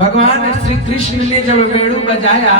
भगवान श्री कृष्ण ने जब वेणु बजाया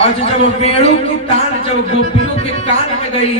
और जब वेणु की तान जब गोपियों के कान में गई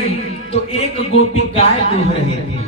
तो एक गोपी गाय दूह रही थी,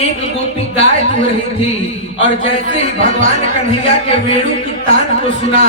एक गोपी गाय दूह रही थी। और जैसे ही भगवान कन्हैया के वेणु की तान को सुना,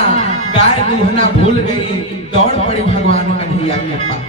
गाय दूहना भूल गई, दौड़ पड़ी भगवान कन्हैया के पास।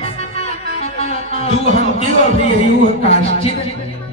दूहम देव अभियुह काश्चित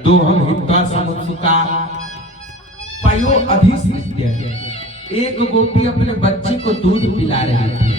दोहम हित्वा समुत्सुका पयो अधिष्ठित्य। एक गोपी अपने बच्चे को दूध पिला रही थी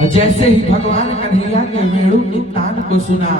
और जैसे ही भगवान कन्हैया के वेणु की तान को सुना,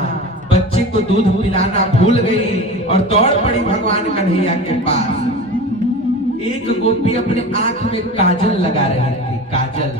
बच्चे को दूध पिलाना भूल गई और दौड़ पड़ी भगवान कन्हैया के पास। एक गोपी अपने आंख में काजल लगा रही थी, काजल।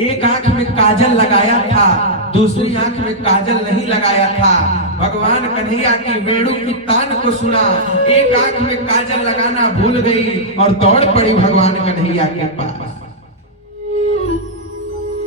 एक आंख में काजल लगाया था, दूसरी आंख में काजल नहीं लगाया था। भगवान कन्हैया की वेणु की तान को सुना, एक आंख में काजल लगाना भूल गई और दौड़ पड़ी भगवान कन्हैया के पास।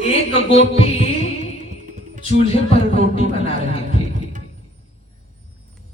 एक गोपी चूल्हे पर रोटी बना रही थी,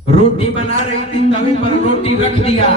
रोटी बना रही थी, तवे पर रोटी रख दिया।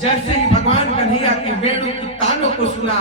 जैसे ही भगवान कन्हैया की वेणु की तानों को सुना,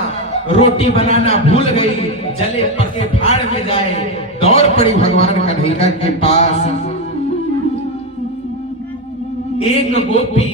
रोटी बनाना भूल गई, जले पके भाड़ में जाए, दौड़ पड़ी भगवान कन्हैया के पास। एक गोपी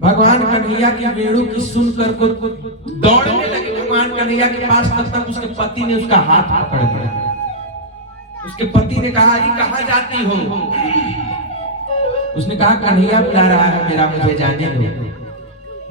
भगवान कन्हैया की वेणु की सुनकर को दौड़ने लगी भगवान कन्हैया के पास। तब तक उसके पति ने उसका हाथ पकड़ लिया। उसके पति ने कहा, अरे कहां जाती हो? उसने कहा, कन्हैया बुला रहा है मेरा, मुझे जाने दो।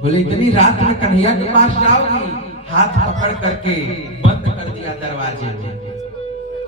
बोले, इतनी रात में कन्हैया के पास जाओगी? हाथ पकड़ करके बंद कर दिया दरवाजे में,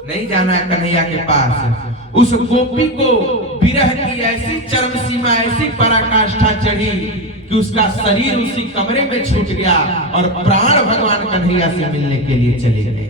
नहीं जाना है कन्हैया के पास। उस गोपी को विरह की ऐसी चरम सीमा, ऐसी पराकाष्ठा चढ़ी कि उसका शरीर उसी कमरे में छूट गया और प्राण भगवान कन्हैया से मिलने के लिए चले गए।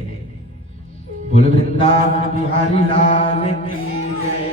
बोले, वृंदावन बिहारी लाल की जय।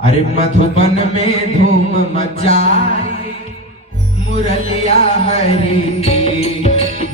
अरे मधुबन में धूम मचाई मुरलिया हरि की,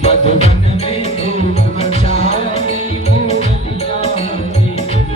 मधुबन में धूम मचाई मुरलिया हरि की,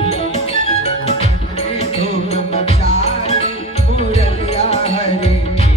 धूम मचाई मुरलिया हरि की,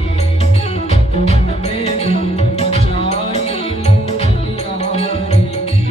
मधुबन में धूम मचाई मुरलिया हरि की।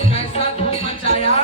कैसा धूम मचाया?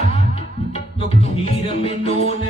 तो खीर में नून,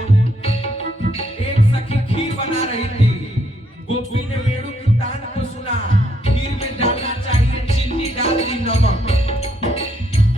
एक सखी खीर बना रही थी। गोपी ने वेणु की तान को सुना, खीर में डालना चाहिए चीनी, डाल दी नमक।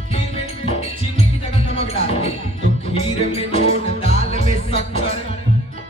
खीर में चीनी की जगह नमक डाल दी। तो खीर में नून, दाल में शक्कर,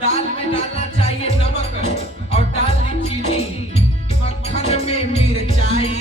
दाल में डालना चाहिए नमक और डाल दी चीनी। मक्खन में मिर्चाई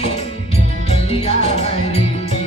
मुरलिया हरि की,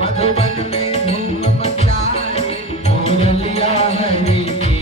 मधुबन में धूम मचाई मुरलिया हरि की,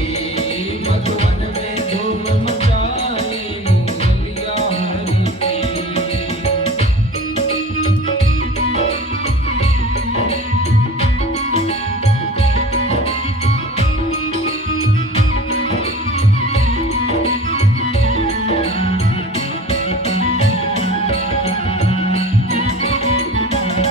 मधुबन में धूम मचाई मुरलिया हरि की।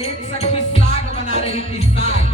एक सखी साग बना रही थी, साग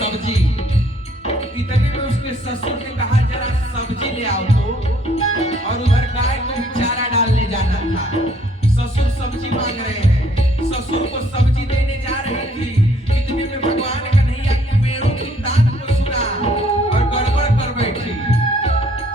सब्जी। इतने में उसके ससुर ने कहा, जरा सब्जी ले आओ तो, और उधर गाय को भी चारा डालने जाना था। ससुर सब्जी मांग रहे हैं, ससुर को सब्जी देने जा रही थी। इतने में भगवान कन्हैया की वेणु की तान को सुना और गड़बड़ कर बैठी।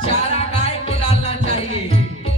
चारा गाय को डालना चाहिए,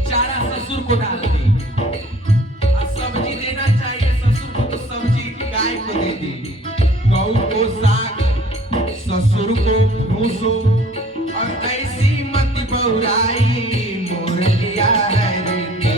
चारा ससुर को डाल दी। सब्जी देना चाहिए ससुर को, तो सब्जी गाय को दे दी। गौ को साग, ससुर को भूसो, और ऐसी मत बहुराई मुरलिया हरि की,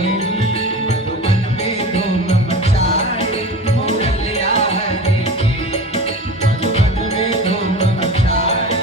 मधुबन में धूम मचाई मुरलिया हरि की, मधुबन में धूम मचाई।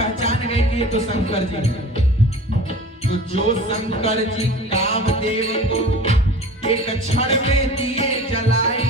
पहचान गए कि ये तो शंकर जी हैं। तो जो शंकर जी कामदेव को एक क्षण में दिए जलाए,